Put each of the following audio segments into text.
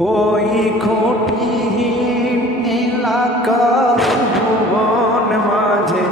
ওই খুঁটিহীন নীলাকাশ ভুবন মাঝে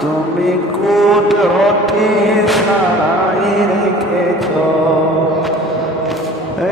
তুমি কুদরতি সারাই রেখেছ।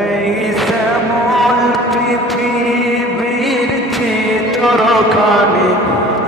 এই শ্যামল পৃথিবীর চিত্রখানি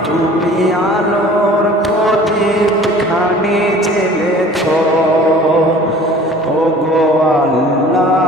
তুমি আলোর প্রদীপখানি জ্বেলেছ। ওগো আল্লাহ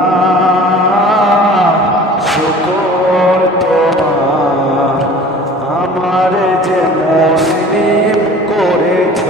শুকর তোমার, আমার যে মুসলিম করেছ।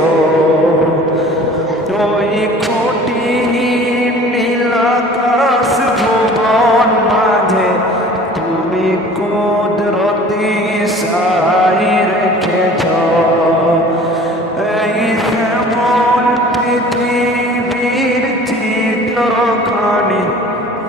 ওই খুঁটিহীন নীলাকাশ ভুবন মাঝে তুমি কুদরতি সাই রেখেছ। এই শ্যামল পৃথিবীর চিত্রখানি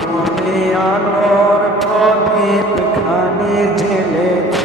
তুমি আলোর প্রদীপখানি জ্বেলেছ।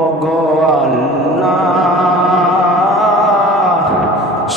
ওগো আল্লাহ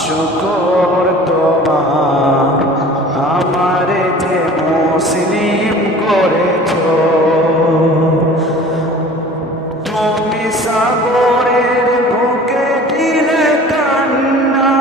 শুকর তোমার, আমার যে মুসলিম করেছ। তুমি সাগরের বুকে দিলে কান্না,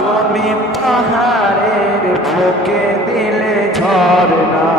তুমি পাহাড়ের বুকে দিলে ঝরনা।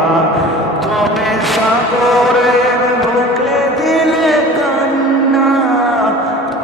তুমি সাগরের বুকে দিলে কান্না,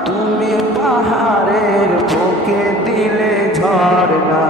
তুমি পাহাড়ের বুকে দিলে ঝরনা।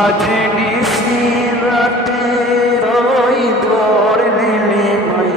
আজ নিশিরাতে রই দৌড় নিলি মাই,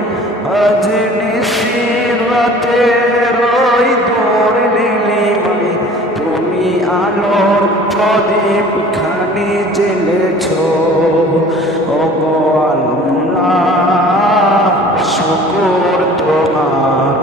আজ নিশিরাতে রই দৌড় নিলি মাই। তুমি আলোর প্রদীপখানি জ্বেলেছ। ওগো আল্লাহ শুকর তোমার,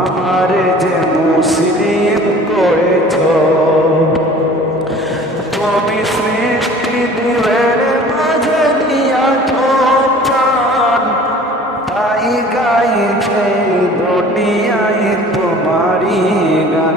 আমার যে মুসলিম করেছ। তুমি সৃষ্টি দিবের মাঝে দিয়াছ প্রাণ, তাই গাইছে দুনিয়ায় তোমারি গান।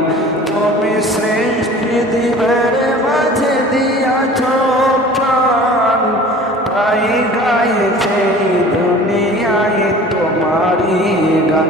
তুমি সৃষ্টি দিবের মাঝে দিয়াছ প্রাণ, তাই গাইছে দুনিয়ায় তোমারি গান।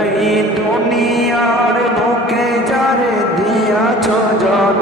এই দুনিয়ার বুকে যারে দিয়াছ জন্ম,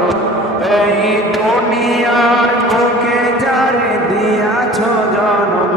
এই দুনিয়ার বুকে যারে দিয়াছ জন্ম,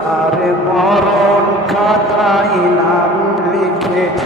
তার মরণ খাতায় নাম লিখেছ।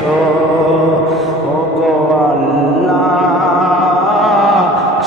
ওগো আল্লাহ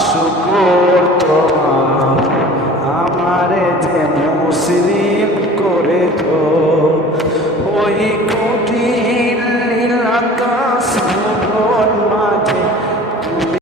শুকর তোমার, আমার যে মুসলিম করেছ। ওই